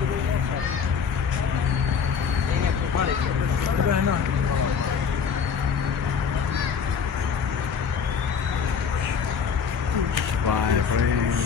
Bye, friend.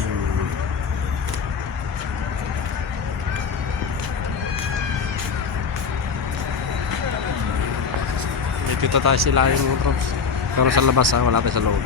Dito tayo sila yung troops. Pero sa labas ha, wala tayo sa loob.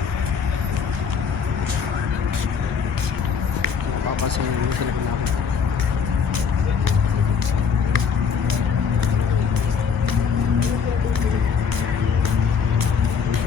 Napapansin nyo sila ginagawa.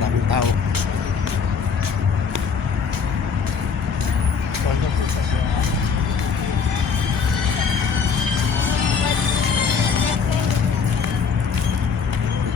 Daming tao.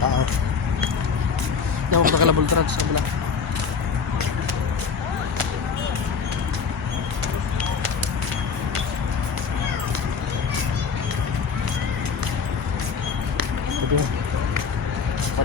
Tao. Diyan ako nakalabol trans sa kabila.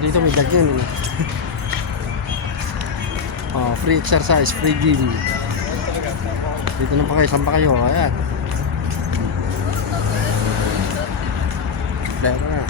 Dito may dagyan. Oh, free exercise, free gym. Dito na pa kayo, saan pa kayo? Ayan. Lero na.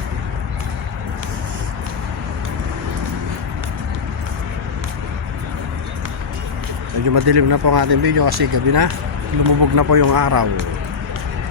Medyo madilim na po ang ating video kasi gabi na. Lumubog na po yung araw.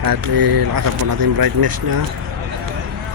At lakasan po natin brightness nya.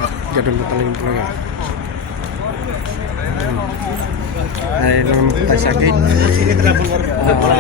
At ganun na talaga. Ay naman po tayo sa gate.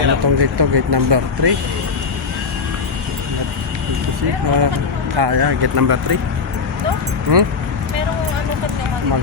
Itong gate to, gate number 3. Yeah, gate number 3. Hmm? Merong ano ka naman?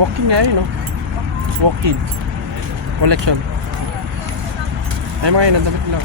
Walking nga yun, no? Walking. Collection. Ay mga yun, ang damit lang.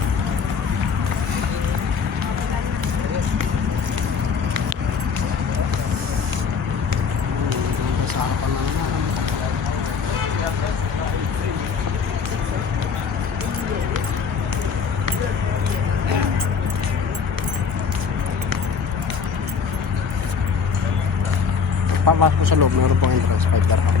Papasok po sa loob, meron pong entrance, 5 dirham.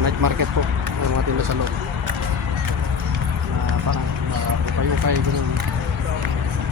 Night market po, meron mga tinda sa loob. Parang upay-upay, gano'n.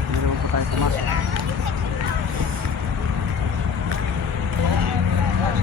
Hindi naman po tayo pumasok.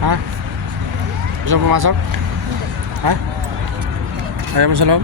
Ha? Gusto mo pumasok? Ha? Ayaw mo sa loob?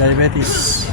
Diabetes.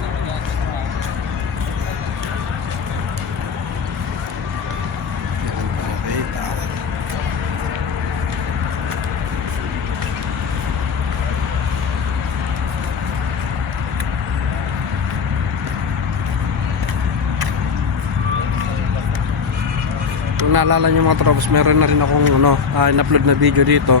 Kung naalala nyo mga troops, meron na rin akong in-upload na video dito.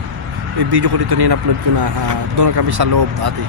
Yung video ko dito in-upload ko na doon kami sa loob dati.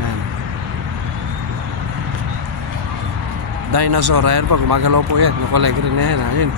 Ayan. Dinosaur, ayan po, gumagalaw po yan. Nakuleg rin na yan, ayun.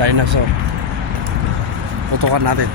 Dinosaur. Tutukan natin.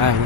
Ayan.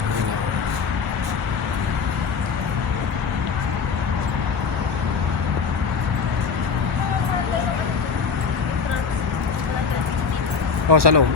Oh, sa loob.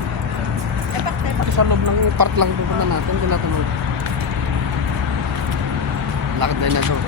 Sa loob ng park lang pupunta natin. Kung natin lakad dinosaur.